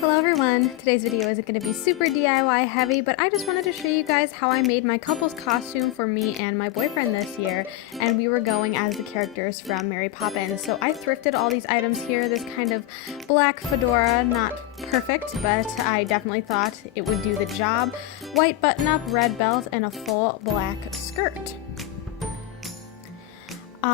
Hello everyone! Today's video isn't going to be super DIY heavy, but I just wanted to show you guys how I made my couple's costume for me and my boyfriend this year, and we were going as the characters from Mary Poppins. So I thrifted all these items here, this kind of black fedora, not perfect, but I definitely thought it would do the job, white button-up, red belt, and a full black skirt.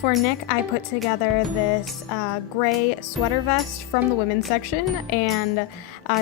For Nick, I put together this gray sweater vest from the women's section and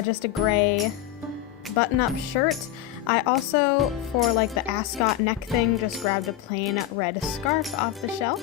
just a gray button-up shirt. I also, for like the ascot neck thing, just grabbed a plain red scarf off the shelf.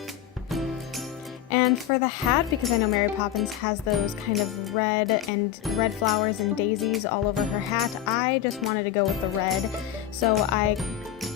And for the hat, because I know Mary Poppins has those kind of red flowers and daisies all over her hat, I just wanted to go with the red. So I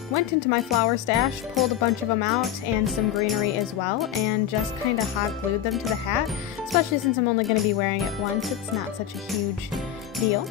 went into my flower stash, pulled a bunch of them out and some greenery as well, and just kind of hot glued them to the hat, especially since I'm only going to be wearing it once. It's not such a huge deal.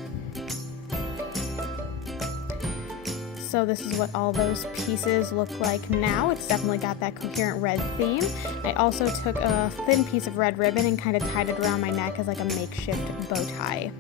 So this is what all those pieces look like now. It's definitely got that coherent red theme. I also took a thin piece of red ribbon and kind of tied it around my neck as like a makeshift bow tie.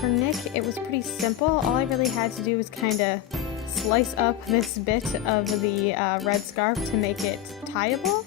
For Nick, it was pretty simple. All I really had to do was kind of slice up this bit of the red scarf to make it tieable.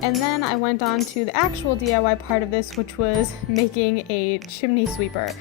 And then I went on to the actual DIY part of this, which was making a chimney sweeper.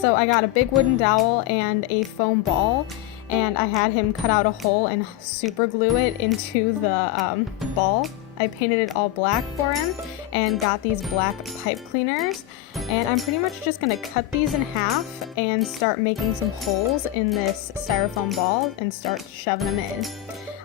So I got a big wooden dowel and a foam ball, and I had him cut out a hole and super glue it into the ball. I painted it all black for him and got these black pipe cleaners, and I'm pretty much just gonna cut these in half and start making some holes in this styrofoam ball and start shoving them in.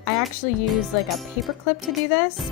I actually used like a paper clip to do this.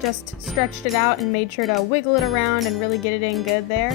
Just stretched it out and made sure to wiggle it around and really get it in good there.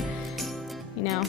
You know,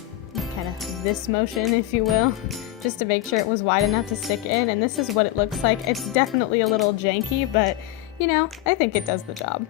kind of this motion, if you will, just to make sure it was wide enough to stick in, and this is what it looks like. It's definitely a little janky, but you know, I think it does the job.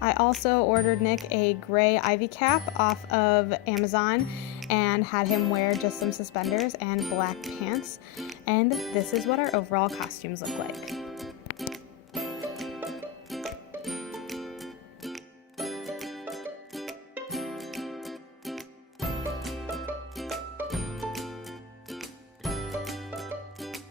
I also ordered Nick a gray ivy cap off of Amazon and had him wear just some suspenders and black pants, and this is what our overall costumes look like.